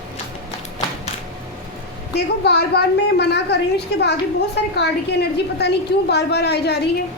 देखो बार बार मैं मना कर रही हूँ, इसके बाद भी बहुत सारे कार्ड की एनर्जी पता नहीं क्यों बार बार आई जा रही है।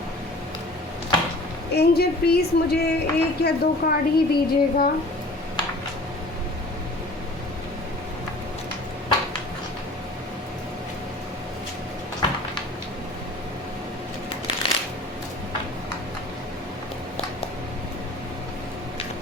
एंजल प्लीज़ मुझे 1 या 2 कार्ड ही दीजिएगा।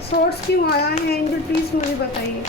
सोर्स क्यों आया है एंजल, प्लीज़ मुझे बताइए।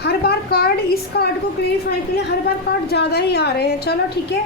हर बार कार्ड, इस कार्ड को क्लेरिफाई के लिए हर बार कार्ड ज़्यादा ही आ रहे हैं। चलो ठीक है,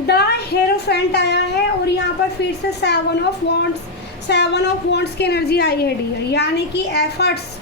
द हेरोफेंट आया है और यहाँ पर फिर से 7 ऑफ वॉन्ड्स की एनर्जी आई है डियर, यानी कि एफर्ट्स,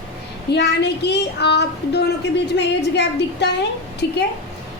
यानी कि आप दोनों के बीच में एज गैप दिखता है, ठीक है।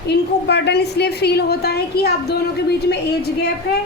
इनको बर्डन इसलिए फील होता है कि आप दोनों के बीच में एज गैप है,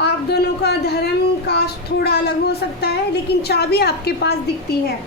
आप दोनों का धर्म कास्ट थोड़ा अलग हो सकता है, लेकिन चाबी आपके पास दिखती है।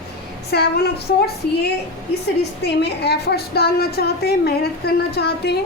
7 ऑफ सोर्स, ये इस रिश्ते में एफर्ट्स डालना चाहते हैं, मेहनत करना चाहते हैं,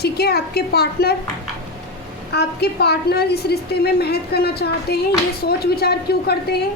ठीक है। आपके पार्टनर इस रिश्ते में मेहनत करना चाहते हैं। ये सोच विचार क्यों करते हैं,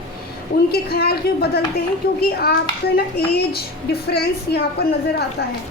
उनके ख्याल क्यों बदलते हैं, क्योंकि आपका ना एज डिफरेंस यहाँ पर नज़र आता है।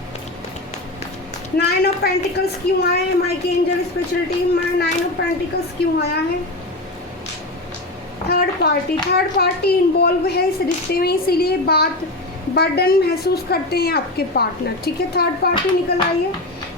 9 ऑफ पेंटिकल्स क्यों आया है माइक एंजल स्पेशल टीम में? 9 ऑफ पेंटिकल्स क्यों आया है? थर्ड पार्टी इन्वॉल्व है इस रिश्ते में, इसीलिए बर्डन महसूस करते हैं आपके पार्टनर, ठीक है। थर्ड पार्टी निकल आई है।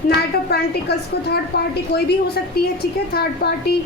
नाइट ऑफ पेंटिकल्स को थर्ड पार्टी कोई भी हो सकती है, ठीक है। थर्ड पार्टी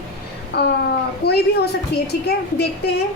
कोई भी हो सकती है, ठीक है। देखते हैं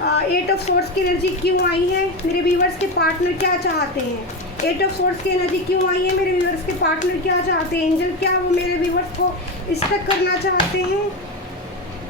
8 ऑफ सोर्स की एनर्जी क्यों आई है, मेरे व्यूवर्स के पार्टनर क्या चाहते हैं। 8 ऑफ सोर्स की एनर्जी क्यों आई है, मेरे व्यूवर्स के पार्टनर क्या चाहते हैं। एंजल क्या वो मेरे व्यूवर्स को स्टक करना चाहते हैं,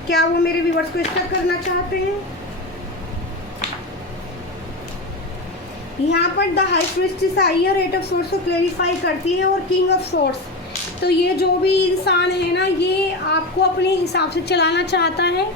क्या वो मेरे व्यूवर्स को स्टक करना चाहते हैं। यहाँ पर द हाई प्रीस्टेस आई है और 8 ऑफ सोर्स को क्लेरिफाई करती है और किंग ऑफ सोर्स। तो ये जो भी इंसान है ना, ये आपको अपने हिसाब से चलाना चाहता है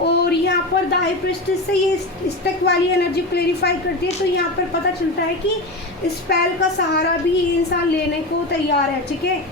और यहाँ पर द हाई प्रीस्टेस से ये स्टक वाली एनर्जी क्लेरिफाई करती है। तो यहाँ पर पता चलता है कि स्पेल का सहारा भी ये इंसान लेने को तैयार है, ठीक है।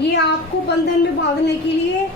ये आपको बंधन में बांधने के लिए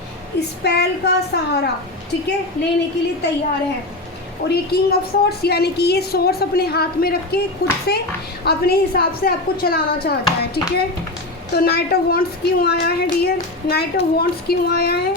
स्पेल का सहारा, ठीक है, लेने के लिए तैयार है। और ये किंग ऑफ सोर्स, यानी कि ये सोर्स अपने हाथ में रख के खुद से अपने हिसाब से आपको चलाना चाहता है, ठीक है। तो नाइट ऑफ वॉन्ड्स क्यों आया है डियर, नाइट ऑफ वॉन्ड्स क्यों आया है।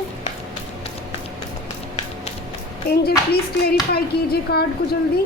एंजल प्लीज़ क्लेरिफाई कीजिए कार्ड को जल्दी।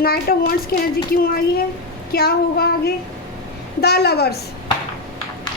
नाइट ऑफ वॉन्ड्स की एनर्जी क्यों आई है, क्या होगा आगे। द लवर्स,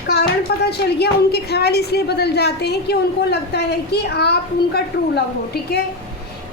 कारण पता चल गया, उनके ख्याल इसलिए बदल जाते हैं कि उनको लगता है कि आप उनका ट्रू लव हो, ठीक है।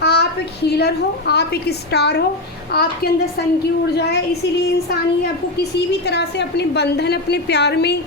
आप एक हीलर हो, आप एक स्टार हो, आपके अंदर सन की ऊर्जा है, इसीलिए इंसान ही आपको किसी भी तरह से अपने बंधन, अपने प्यार में,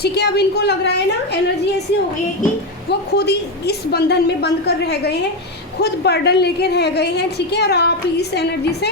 ठीक है। अब इनको लग रहा है ना, एनर्जी ऐसी हो गई है कि वो खुद ही इस बंधन में बंद कर रह गए हैं, खुद बर्डन लेके रह गए हैं, ठीक है। और आप इस एनर्जी से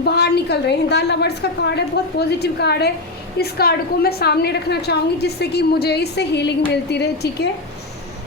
बाहर निकल रहे हैं। द लवर्स का कार्ड है, बहुत पॉजिटिव कार्ड है। इस कार्ड को मैं सामने रखना चाहूँगी जिससे कि मुझे इससे हीलिंग मिलती रहे, ठीक है।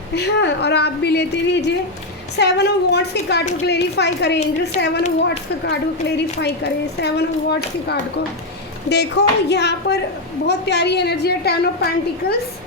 हाँ, और आप भी लेते रहिए। 7 ऑफ वॉट्स के कार्ड को क्लेरिफाई करें एंजल, 7 ऑफ वॉट्स का कार्ड को क्लेरिफाई करें, 7 ऑफ वॉट्स के कार्ड को देखो। यहाँ पर बहुत प्यारी एनर्जी है, 10 ऑफ पेंटिकल्स।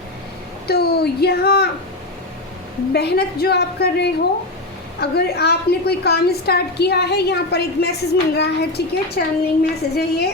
तो यहाँ मेहनत जो आप कर रहे हो, अगर आपने कोई काम स्टार्ट किया है, यहाँ पर एक मैसेज मिल रहा है, ठीक है, चैनलिंग मैसेज है ये।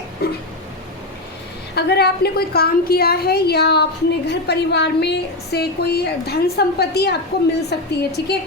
अगर आपने कोई काम किया है या अपने घर परिवार में से कोई धन संपत्ति आपको मिल सकती है, ठीक है,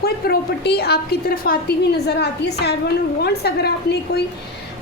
कोई प्रॉपर्टी आपकी तरफ आती हुई नज़र आती है। 7 ऑफ वॉन्ड्स, अगर आपने कोई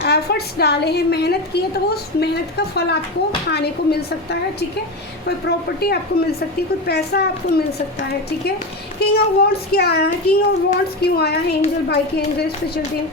एफर्ट्स डाले हैं, मेहनत की है, तो वो उस मेहनत का फल आपको खाने को मिल सकता है, ठीक है। कोई प्रॉपर्टी आपको मिल सकती है, कोई पैसा आपको मिल सकता है, ठीक है। किंग ऑफ वॉन्ड्स क्या आया है? किंग ऑफ वॉन्ड्स क्यों आया है एंजल बाई के angel special team?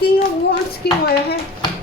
King of wands क्यों आया है?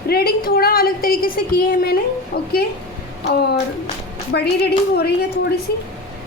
रीडिंग थोड़ा अलग तरीके से की है मैंने, ओके, और बड़ी रीडिंग हो रही है थोड़ी सी।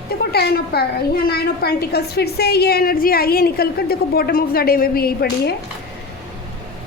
देखो 10 ऑफ यहाँ 9 ऑफ पेंटिकल्स, फिर से ये एनर्जी आई है निकल कर। देखो बॉटम ऑफ द डे में भी यही पड़ी है।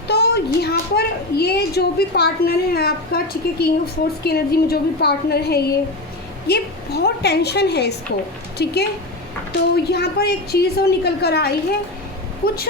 तो यहाँ पर ये जो भी पार्टनर है आपका, ठीक है, किंग ऑफ सोर्स की एनर्जी में जो भी पार्टनर है ये बहुत टेंशन है इसको, ठीक है। तो यहाँ पर एक चीज़ और निकल कर आई है, कुछ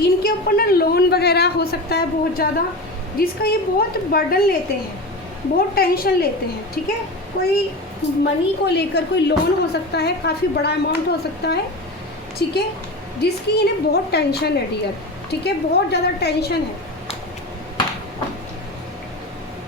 इनके ऊपर ना लोन वगैरह हो सकता है बहुत ज़्यादा, जिसका ये बहुत बर्डन लेते हैं, बहुत टेंशन लेते हैं, ठीक है। कोई मनी को लेकर कोई लोन हो सकता है, काफ़ी बड़ा अमाउंट हो सकता है, ठीक है, जिसकी इन्हें बहुत टेंशन है डियर, ठीक है, बहुत ज़्यादा टेंशन है।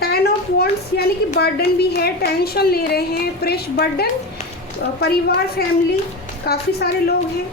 10 ऑफ वॉन्ड्स यानी कि बर्डन भी है, टेंशन ले रहे हैं, प्रेश बर्डन, परिवार, फैमिली, काफ़ी सारे लोग हैं,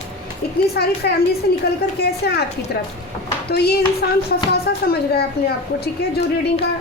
इतनी सारी फैमिली से निकल कर कैसे आए आपकी तरफ। तो ये इंसान फंसा सा समझ रहा है अपने आप को, ठीक है, जो रीडिंग का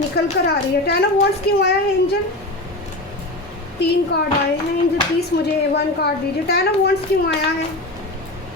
निकल कर आ रही है। 10 ऑफ वॉन्ड्स क्यों आया है एंजल? 3 कार्ड आए हैं एंजल, प्लीज़ मुझे 1 कार्ड दीजिए। 10 ऑफ वॉन्ड्स क्यों आया है?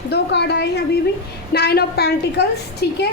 2 कार्ड आए हैं अभी भी। 9 ऑफ पेंटिकल्स, ठीक है,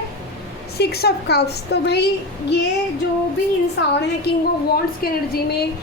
6 ऑफ कप्स। तो भाई ये जो भी इंसान है किंग ऑफ वॉन्ड्स की एनर्जी में,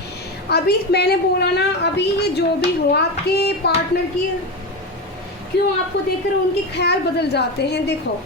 अभी मैंने बोला ना, अभी ये जो भी हो आपके पार्टनर की, क्यों आपको देखकर उनके ख्याल बदल जाते हैं। देखो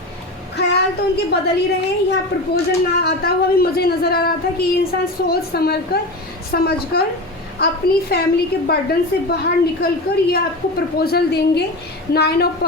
ख्याल तो उनके बदल ही रहे हैं। यहाँ प्रपोजल ना आता हुआ भी मुझे नज़र आ रहा था कि ये इंसान सोच समझ कर अपनी फैमिली के बर्डन से बाहर निकलकर ये आपको प्रपोजल देंगे। 9 ऑफ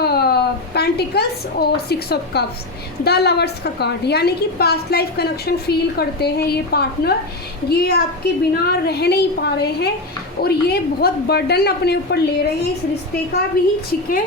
पेंटिकल्स और 6 ऑफ कप्स, द लवर्स का कार्ड, यानी कि पास्ट लाइफ कनेक्शन फील करते हैं ये पार्टनर, ये आपके बिना रह नहीं पा रहे हैं और ये बहुत बर्डन अपने ऊपर ले रहे हैं इस रिश्ते का भी, ठीक है।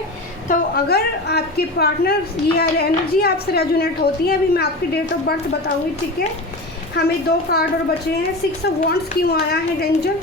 तो अगर आपके पार्टनर ये एनर्जी आपसे रेजोनेट होती है, अभी मैं आपकी डेट ऑफ बर्थ बताऊँगी, ठीक है। हमें 2 कार्ड और बचे हैं। 6 ऑफ वॉन्ड्स क्यों आया है एंजल?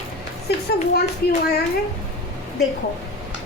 6 ऑफ वॉन्ड्स क्यों आया है? देखो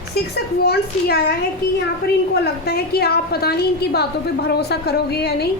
6 ऑफ वॉन्ड्स ये आया है कि यहाँ पर इनको लगता है कि आप पता नहीं इनकी बातों पे भरोसा करोगे या नहीं।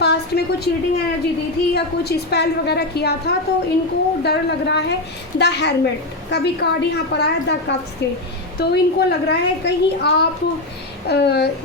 पास्ट में कुछ चीटिंग एनर्जी दी थी या कुछ स्पेल वगैरह किया था, तो इनको डर लग रहा है। द हेलमेट का भी कार्ड यहाँ पर आया, द कप्स के। तो इनको लग रहा है कहीं आप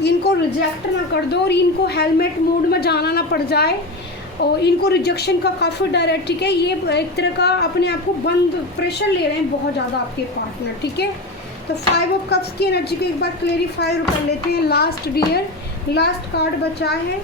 इनको रिजेक्ट ना कर दो और इनको हेलमेट मोड में जाना ना पड़ जाए, और इनको रिजेक्शन का काफ़ी डर है, ठीक है। ये एक तरह का अपने आप को बंद प्रेशर ले रहे हैं बहुत ज़्यादा आपके पार्टनर, ठीक है। तो 5 ऑफ कप्स की एनर्जी को एक बार क्लेरिफाई कर लेते हैं। लास्ट डियर, लास्ट कार्ड बचा है।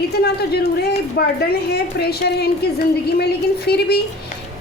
इतना तो ज़रूर है, बर्डन है, प्रेशर है इनकी ज़िंदगी में, लेकिन फिर भी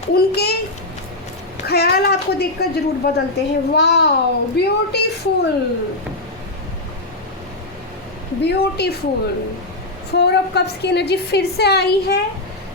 उनके ख्याल आपको देखकर ज़रूर बदलते हैं। Wow, beautiful beautiful. 4 of cups की एनर्जी फिर से आई है,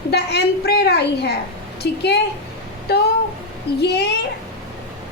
द एम्परर आई है, ठीक है। तो ये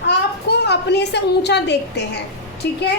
आपको अपने से ऊंचा देखते हैं, ठीक है।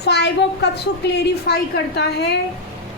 5 ऑफ कप्स को क्लेरिफाई करता है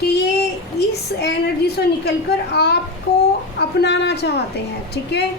कि ये इस एनर्जी से निकलकर आपको अपनाना चाहते हैं, ठीक है।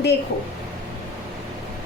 देखो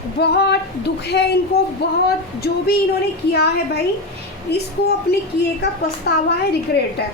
बहुत दुख है इनको, बहुत जो भी इन्होंने किया है भाई, इसको अपने किए का पछतावा है, रिग्रेट है।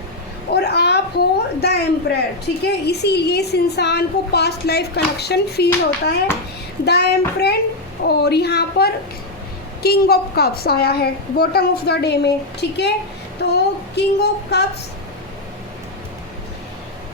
और आप हो द एम्परर, ठीक है, इसीलिए इस इंसान को पास्ट लाइफ कनेक्शन फील होता है, द एम्परर। और यहाँ पर किंग ऑफ कप्स आया है बॉटम ऑफ द डे में, ठीक है। तो किंग ऑफ कप्स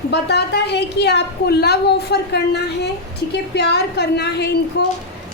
बताता है कि आपको लव ऑफर करना है, ठीक है, प्यार करना है इनको।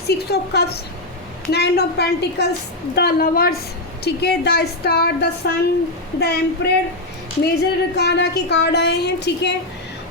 6 of cups, 9 of pentacles, the lovers, ठीक है, the star, the sun, the emperor, major arcana के कार्ड आए हैं, ठीक है।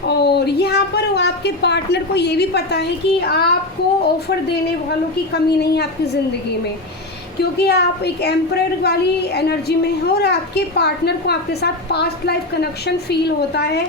और यहाँ पर आपके पार्टनर को ये भी पता है कि आपको ऑफ़र देने वालों की कमी नहीं है आपकी ज़िंदगी में। क्योंकि आप एक एम्परर वाली एनर्जी में हो और आपके पार्टनर को आपके साथ पास्ट लाइफ कनेक्शन फील होता है,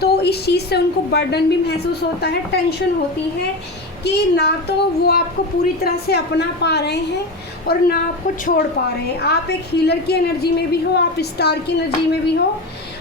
तो इस चीज़ से उनको बर्डन भी महसूस होता है, टेंशन होती है कि ना तो वो आपको पूरी तरह से अपना पा रहे हैं और ना आपको छोड़ पा रहे हैं। आप एक हीलर की एनर्जी में भी हो, आप स्टार की एनर्जी में भी हो,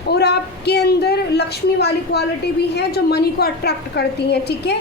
और आपके अंदर लक्ष्मी वाली क्वालिटी भी है जो मनी को अट्रैक्ट करती है, ठीक है।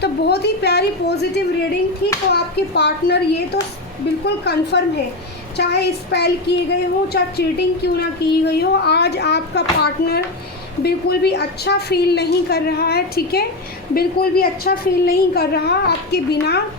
तो बहुत ही प्यारी पॉजिटिव रीडिंग थी। तो आपके पार्टनर, ये तो बिल्कुल कंफर्म है, चाहे स्पेल किए गए हो, चाहे चीटिंग क्यों ना की गई हो, आज आपका पार्टनर बिल्कुल भी अच्छा फील नहीं कर रहा है, ठीक है। बिल्कुल भी अच्छा फील नहीं कर रहा आपके बिना,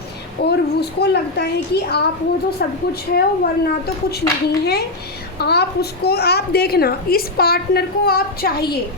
और उसको लगता है कि आप वो तो सब कुछ है वरना तो कुछ नहीं है। आप उसको, आप देखना, इस पार्टनर को आप चाहिए,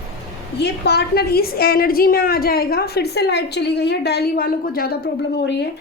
ये पार्टनर इस एनर्जी में आ जाएगा। फिर से लाइट चली गई है, डेली वालों को ज़्यादा प्रॉब्लम हो रही है।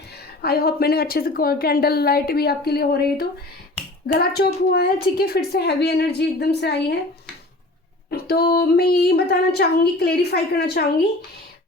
आई होप मैंने अच्छे से कैंडल लाइट भी आपके लिए हो रही है। तो गला चौक हुआ है, ठीक है, फिर से हैवी एनर्जी एकदम से आई है। तो मैं यही बताना चाहूँगी, क्लेरिफाई करना चाहूँगी,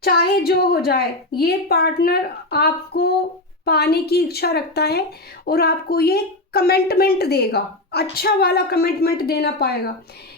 चाहे जो हो जाए, ये पार्टनर आपको पाने की इच्छा रखता है और आपको ये कमिटमेंट देगा, अच्छा वाला कमिटमेंट देना पाएगा,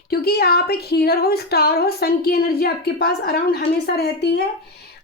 क्योंकि आप एक हीलर हो, स्टार हो, सन की एनर्जी आपके पास अराउंड हमेशा रहती है।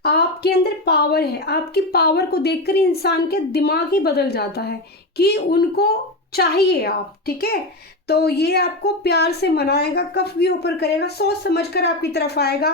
आपके अंदर पावर है, आपकी पावर को देखकर इंसान के दिमाग ही बदल जाता है कि उनको चाहिए आप, ठीक है। तो ये आपको प्यार से मनाएगा, कफ भी ऊपर करेगा, सोच समझकर आपकी तरफ आएगा,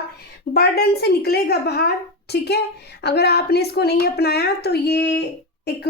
बर्डन से निकलेगा बाहर, ठीक है। अगर आपने इसको नहीं अपनाया तो ये एक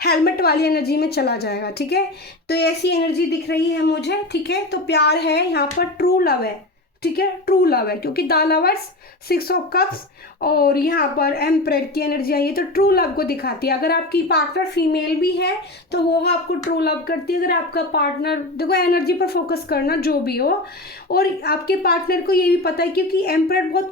हेलमेट वाली एनर्जी में चला जाएगा, ठीक है। तो ऐसी एनर्जी दिख रही है मुझे, ठीक है। तो प्यार है यहाँ पर, ट्रू लव है, ठीक है, ट्रू लव है, क्योंकि द लवर्स, 6 ऑफ कप्स और यहाँ पर एम्परर की एनर्जी आई है, तो ट्रू लव को दिखाती है। अगर आपकी पार्टनर फीमेल भी है तो वो आपको ट्रू लव करती है। अगर आपका पार्टनर, देखो एनर्जी पर फोकस करना जो भी हो, और आपके पार्टनर को ये भी पता है, क्योंकि एम्परर बहुत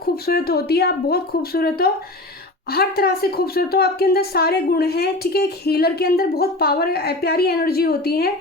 खूबसूरत होती है, आप बहुत खूबसूरत हो, हर तरह से खूबसूरत हो, आपके अंदर सारे गुण हैं, ठीक है। एक हीलर के अंदर बहुत पावर, प्यारी एनर्जी होती है,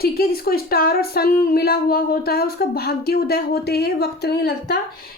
ठीक है। जिसको स्टार और सन मिला हुआ होता है उसका भाग्य उदय होते हैं, वक्त नहीं लगता।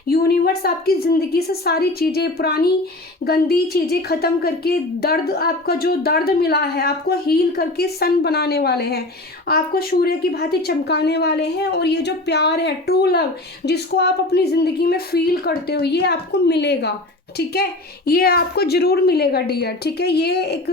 यूनिवर्स आपकी ज़िंदगी से सारी चीज़ें, पुरानी गंदी चीज़ें ख़त्म करके, दर्द, आपका जो दर्द मिला है आपको हील करके सन बनाने वाले हैं, आपको सूर्य की भांति चमकाने वाले हैं। और ये जो प्यार है, ट्रू लव, जिसको आप अपनी ज़िंदगी में फील करते हो, ये आपको मिलेगा, ठीक है। ये आपको ज़रूर मिलेगा डियर, ठीक है। ये एक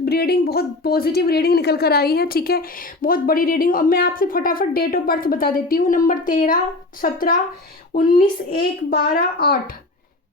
रीडिंग, बहुत पॉजिटिव रीडिंग निकल कर आई है, ठीक है, बहुत बड़ी रीडिंग। और मैं आपसे फटाफट डेट ऑफ बर्थ बता देती हूँ। नंबर 13, 17, 19, 1, 12, 8,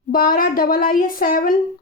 12 डबल आई है, 7,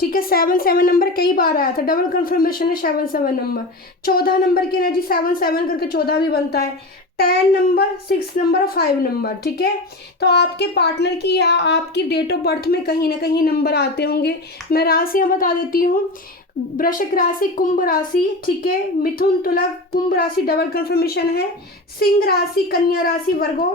ठीक है। 7 नंबर कई बार आया था, डबल कंफर्मेशन है 7 नंबर। 14 नंबर की एनर्जी 7 करके 14 भी बनता है। 10 नंबर, 6 नंबर और 5 नंबर, ठीक है। तो आपके पार्टनर की या आपकी डेट ऑफ बर्थ में कहीं ना कहीं नंबर आते होंगे। मैं राशियाँ बता देती हूँ। वृश्चिक राशि, कुंभ राशि, ठीक है, मिथुन, तुला, कुंभ राशि डबल कंफर्मेशन है, सिंह राशि, कन्या राशि, वर्गो,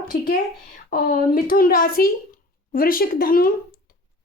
ठीक है, और मिथुन राशि, वृश्चिक, धनु,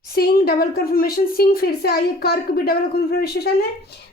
सिंह डबल कंफर्मेशन, सिंह फिर से आई है, कर्क भी डबल कंफर्मेशन है,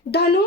धनु,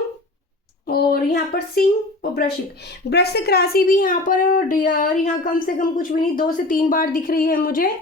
और यहाँ पर सिंह और वृश्चिक। वृश्चिक राशि भी यहाँ पर डियर, यहाँ कम से कम कुछ भी नहीं, 2 से 3 बार दिख रही है मुझे।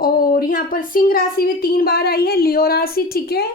और यहाँ पर सिंह राशि भी 3 बार आई है, लियो राशि, ठीक है।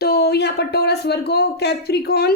तो यहाँ पर टोरस, वर्गो, कैप्रिकॉन,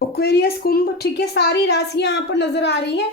एक्वेरियस, कुंभ, ठीक है, सारी राशियाँ यहाँ पर नजर आ रही हैं।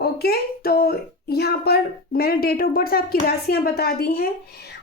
ओके, तो यहाँ पर मैंने डेट ऑफ बर्थ आपकी राशियाँ बता दी हैं।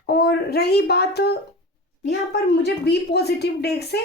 और रही बात यहाँ पर, मुझे बी पॉजिटिव डेक से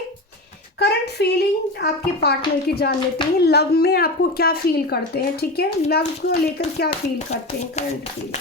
करंट फीलिंग आपके पार्टनर की जान लेते हैं। लव में आपको क्या फील करते हैं, ठीक है, लव को लेकर क्या फील करते हैं, करंट फीलिंग।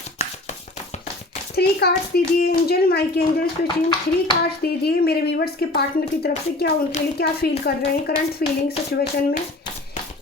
3 कार्ड्स दीजिए angel, Mike angel special 3 cards दीजिए मेरे व्यूवर्स के पार्टनर की तरफ से, क्या उनके लिए क्या फील कर रहे हैं करंट फीलिंग सिचुएशन में।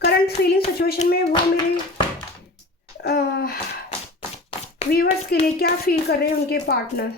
करंट फीलिंग सिचुएशन में वो मेरे व्यूवर्स के लिए क्या फील कर रहे हैं उनके पार्टनर।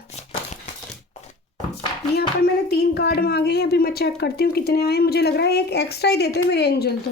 यहाँ पर मैंने 3 कार्ड मांगे हैं, अभी मैं चेक करती हूँ कितने आए। मुझे लग रहा है एक एक्स्ट्रा ही देते हैं मेरे एंजल। तो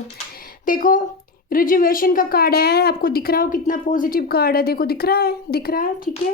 देखो रिजर्वेशन का कार्ड आया है, आपको दिख रहा हो कितना पॉजिटिव कार्ड है, देखो दिख रहा है, ठीक है।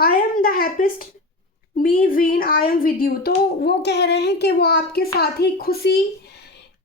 I am the happiest me when I am with you. तो वो कह रहे हैं कि वो आपके साथ ही खुशी,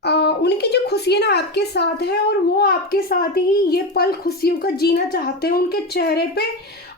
उनकी जो खुशी है ना आपके साथ है, और वो आपके साथ ही ये पल खुशियों का जीना चाहते हैं। उनके चेहरे पे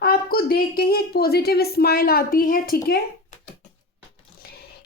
आपको देख के ही एक पॉजिटिव स्माइल आती है, ठीक है।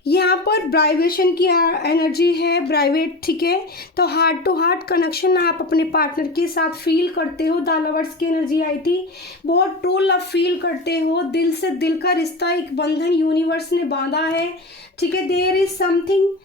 यहाँ पर वाइब्रेशन की एनर्जी है, प्राइवेट, ठीक है। तो हार्ट टू हार्ट कनेक्शन आप अपने पार्टनर के साथ फील करते हो। द लवर्स की एनर्जी आई थी, बहुत ट्रू लव फील करते हो, दिल से दिल का रिश्ता, एक बंधन यूनिवर्स ने बांधा है, ठीक है। There is something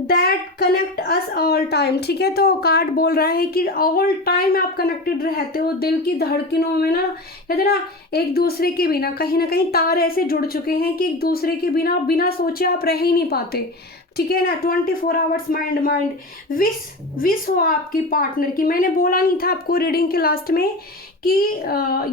that connect us all time, ठीक है। तो कार्ड बोल रहा है कि ऑल टाइम आप कनेक्टेड रहते हो, दिल की धड़कनों में ना, कहते ना एक दूसरे के बिना कहीं ना कहीं तार ऐसे जुड़ चुके हैं कि एक दूसरे के बिना बिना सोचे आप रह ही नहीं पाते, ठीक है ना। 24 आवर्स माइंड माइंड विश हो आपकी पार्टनर की। मैंने बोला नहीं था आपको रीडिंग के लास्ट में कि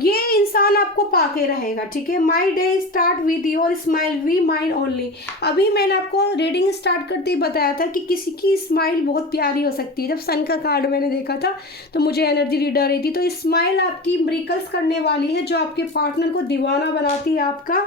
ये इंसान आपको पाके रहेगा, ठीक है। My day start with your smile we mind only. अभी मैंने आपको रीडिंग स्टार्ट करते ही बताया था कि किसी की स्माइल बहुत प्यारी हो सकती है। जब सन का कार्ड मैंने देखा था तो मुझे एनर्जी रीड आ रही थी। तो स्माइल आपकी मिरेकल्स करने वाली है, जो आपके पार्टनर को दीवाना बनाती है आपका,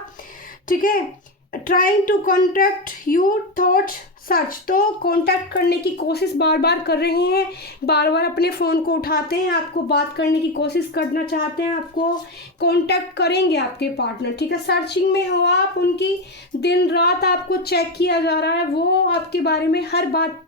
ठीक है। Trying to contact you thoughts search, तो कांटेक्ट करने की कोशिश बार बार कर रहे हैं, बार बार अपने फ़ोन को उठाते हैं, आपको बात करने की कोशिश करना चाहते हैं, आपको कांटेक्ट करेंगे आपके पार्टनर, ठीक है। सर्चिंग में हो आप उनकी, दिन रात आपको चेक किया जा रहा है, वो आपके बारे में हर बात।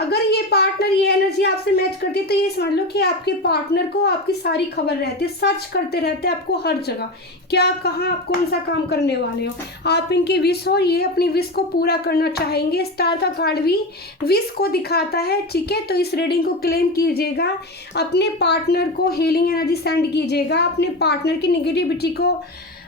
अगर ये पार्टनर ये एनर्जी आपसे मैच करती है तो ये समझ लो कि आपके पार्टनर को आपकी सारी खबर रहती है, सर्च करते रहते हैं आपको हर जगह, क्या कहाँ आप कौन सा काम करने वाले हो, आप इनकी विश हो, ये अपनी विश को पूरा करना चाहेंगे। स्टार का कार्ड भी विश को दिखाता है, ठीक है। तो इस रीडिंग को क्लेम कीजिएगा, अपने पार्टनर को हीलिंग एनर्जी सेंड कीजिएगा, अपने पार्टनर की नेगेटिविटी को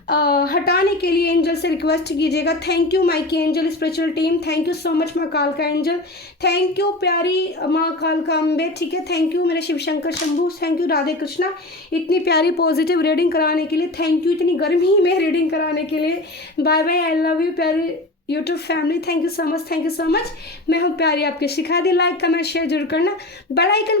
हटाने के लिए एंजल से रिक्वेस्ट कीजिएगा। Thank you Mikey angel spiritual team, thank you so much माँ कालका एंजल, थैंक यू प्यारी माँ कालका अम्बे, ठीक है। थैंक यू मेरे शिव शंकर शंभू, थैंक यू राधे कृष्णा, इतनी प्यारी पॉजिटिव रीडिंग कराने के लिए, थैंक यू इतनी गर्मी में रीडिंग कराने के लिए। Bye bye, I love you प्यारी YouTube family, thank you so much, thank you so much. मैं हूँ प्यारी आपके Shikha di, like comment share जरूर करना, बेल आइकन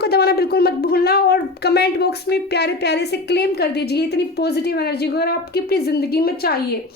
को दबाना बिल्कुल मत भूलना, और कमेंट बॉक्स में प्यारे प्यारे से क्लेम कर दीजिए इतनी पॉजिटिव एनर्जी को, और आपकी अपनी ज़िंदगी में चाहिए।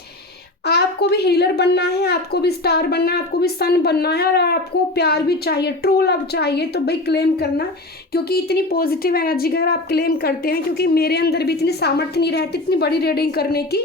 आपको भी हीलर बनना है, आपको भी स्टार बनना है, आपको भी सन बनना है, और आपको प्यार भी चाहिए, ट्रू लव चाहिए, तो भाई क्लेम करना, क्योंकि इतनी पॉजिटिव एनर्जी अगर आप क्लेम करते हैं, क्योंकि मेरे अंदर भी इतनी सामर्थ्य नहीं रहती इतनी बड़ी रीडिंग करने की,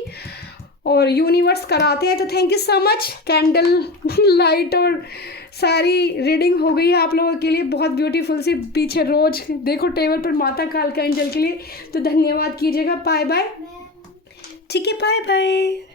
और यूनिवर्स कराते हैं। तो thank you so much. Candle light और सारी रीडिंग हो गई है आप लोगों के लिए, बहुत ब्यूटीफुल सी, पीछे रोज देखो टेबल पर माता कालका एंजल के लिए, तो धन्यवाद कीजिएगा। बाय बाय, ठीक है, बाय बाय।